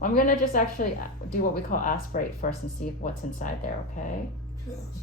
I'm gonna just actually do what we call aspirate first and see what's inside there, okay?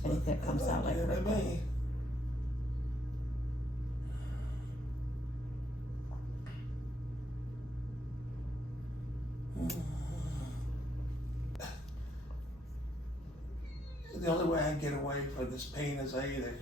And if it comes out like liquid. The only way I get away from this pain is I either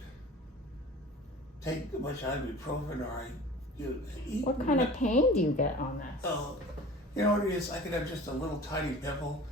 take much ibuprofen or I eat. What kind of pain do you get on this? Oh, you know what it is? I could have just a little tiny pimple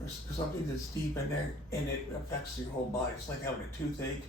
or something that's deep in there, and it affects your whole body. It's like having a toothache,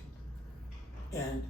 and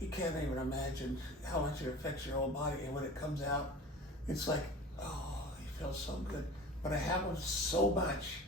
you can't even imagine how much it affects your whole body. And when it comes out, it's like, oh, you feel so good. But I have them so much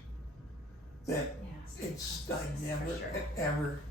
that it's I never ever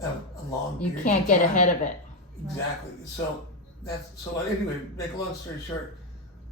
a long period You can't of get time. ahead of it. Exactly. So anyway, make a long story short,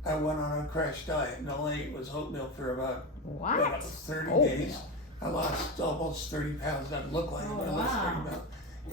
I went on a crash diet and all I ate was oatmeal for about What? 30 Oatmeal? days. I lost almost 30 pounds. Doesn't look like it, but I lost 30 pounds.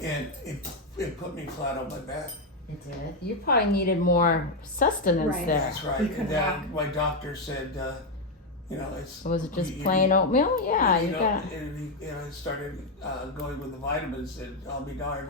And it put me flat on my back. It did. You probably needed more sustenance there. That's right. And then my doctor said, it's. Was it just plain oatmeal? Yeah, you got. And I started going with the vitamins, and I'll be darned.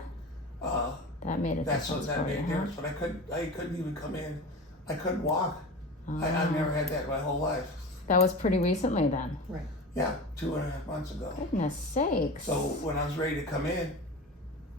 That made a difference. That made a difference. But I couldn't even come in. I couldn't walk. I've never had that my whole life. That was pretty recently then. Right. Yeah, 2.5 months ago. Goodness sakes. So when I was ready to come in,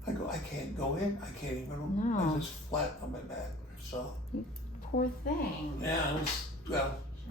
I go, I can't go in. I can't even. No. I was just flat on my back. So. You poor thing. Yeah, it was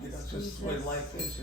it's just the way life is,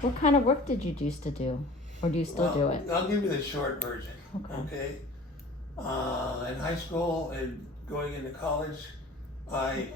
What kind of work did you used to do, or do you still do it? I'll give you the short version. Okay. In high school and going into college, I'm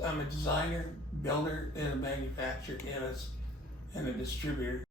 a designer, builder, and a manufacturer, and a distributor.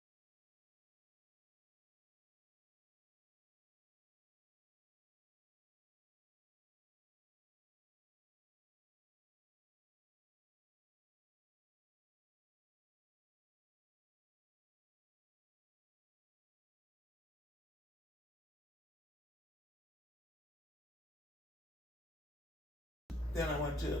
Then I went to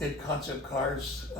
did concept cars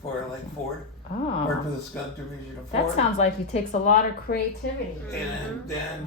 for like Ford. Worked for the skunk division of Ford. That sounds like it takes a lot of creativity. And then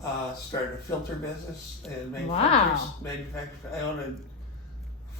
I started a filter business and manufactured. I own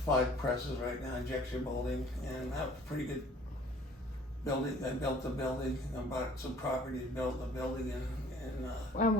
5 presses right now, injection molding, and that was pretty good. Building. I built the building. I bought some property, built the building, and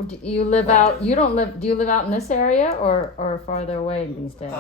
do you live out? You don't live. Do you live out in this area or farther away these days?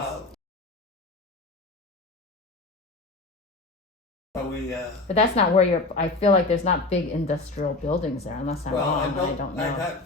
But that's not where you're. I feel like there's not big industrial buildings there, unless I'm wrong. I don't know. I got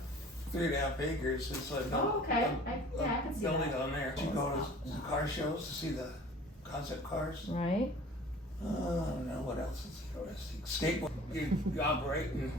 3.5 acres. It's like okay. I can see building that. on there. You go to car shows to see the concept cars. Right. I don't know what else is interesting. Skateboard you operate, and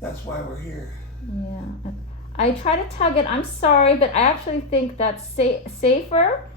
that's why we're here. Yeah. I try to tug it. I'm sorry, but I actually think that's safer,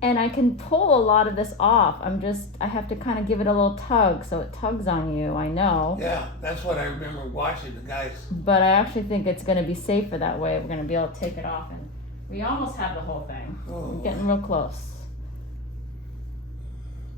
and I can pull a lot of this off. I have to kind of give it a little tug, so it tugs on you. I know. Yeah, that's what I remember watching the guys. But I actually think it's going to be safer that way. We're going to be able to take it off, and we almost have the whole thing. We're getting real close.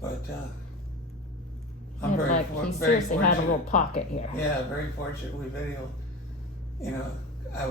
But I'm very he seriously had a little pocket here. Yeah, very fortunate. We've been able, I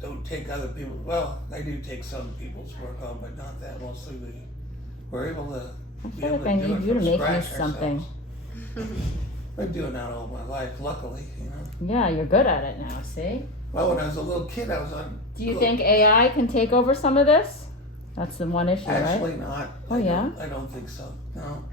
don't take other people. Well, I do take some people's work on, but not that. Mostly we're able to. I feel like I need you to make me something. I've been doing that all my life, luckily. Yeah, you're good at it now. See. Well, when I was a little kid, I was on. Do you think AI can take over some of this? That's the one issue, Actually, right? not. Oh, yeah? I don't think so. No.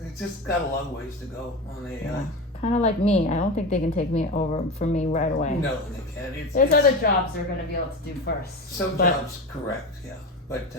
It's just got a long ways to go on AI. Yeah. Kind of like me. I don't think they can take me over from me right away. No, they can't. There's other jobs they're going to be able to do first. Some jobs, correct, yeah. But,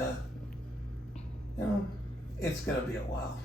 it's going to be a while.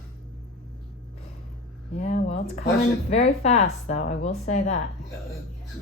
Yeah, well, it's coming very fast, though. I will say that.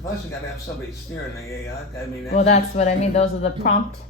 Plus, you got to have somebody steering the AI. I mean, well, that's what I mean. Those are the prompt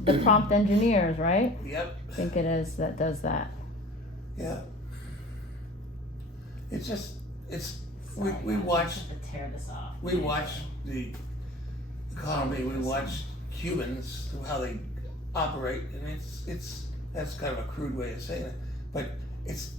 engineers, right? Yep. I think it is that does that. Yeah. It's just we watch. To tear this off. We watch the economy. We watch humans, how they operate, and that's kind of a crude way of saying it, but it's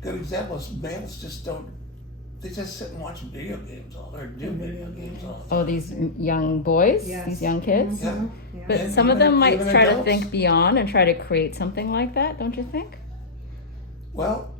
good example is males just don't. They just sit and watch video games or do video games all the time. Oh, these young boys, Yes. these young kids. Yeah. Yeah. But And some of them might even try to adults. think beyond and try to create something like that, don't you think? Well,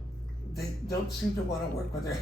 they don't seem to want to work with their.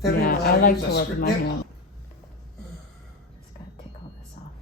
They don't Yeah, know how I like use to a work with my script. hands. Just gotta take all this off.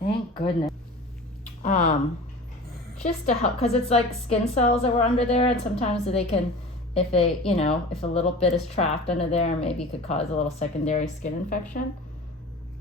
Thank goodness. Just to help, because it's like skin cells that were under there, and sometimes they can, if they, if a little bit is trapped under there, maybe it could cause a little secondary skin infection.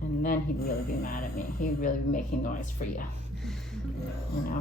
And then he'd really be mad at me. He'd really be making noise for you.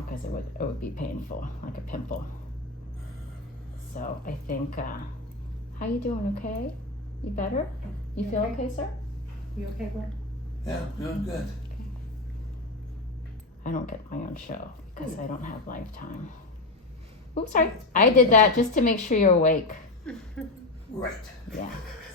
Because it would be painful, like a pimple. So I think, how you doing? Okay? You better? You feel okay, sir? You okay, Gwen? Yeah, doing good. I don't get my own show because I don't have Lifetime. Oops, sorry. I did that just to make sure you're awake. Right. Yeah,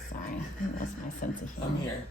sorry. That's my sense of humor. I'm here.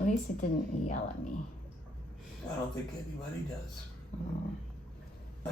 At least it didn't yell at me. I don't think anybody does.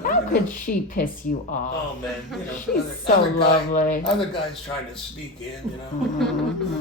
How could she piss you off? Oh man, She's so lovely. Other guys trying to sneak in,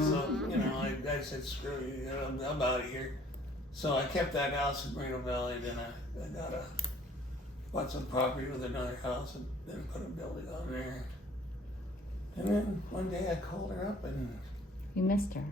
So I said screw you, I'm out of here. So I kept that house in Moreno Valley. Then I bought some property with another house and then put a building on there. And then one day I called her up and You missed her.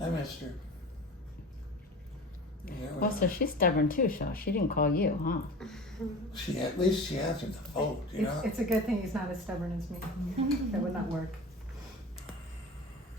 I missed her. Yeah, Well, so she's stubborn too, she didn't call you, huh? at least she answered the phone, It's a good thing he's not as stubborn as me. That would not work.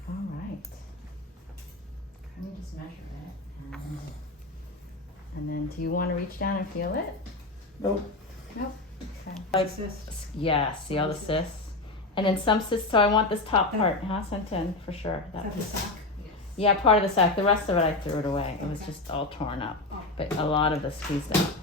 All right. Let me just measure it. And then do you want to reach down and feel it? Nope. Nope. Okay. Like, Cyst. yeah, see all the cysts? And then some cysts, so I want this top part, sent in for sure. Is that the sock? Yeah, part of the sack. The rest of it I threw it away. It was just all torn up. But a lot of the squeezed out.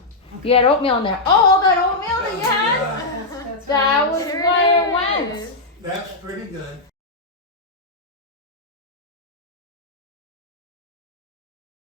You had oatmeal in there. Oh, that oatmeal that you had? That's That was really where it went. That's pretty good.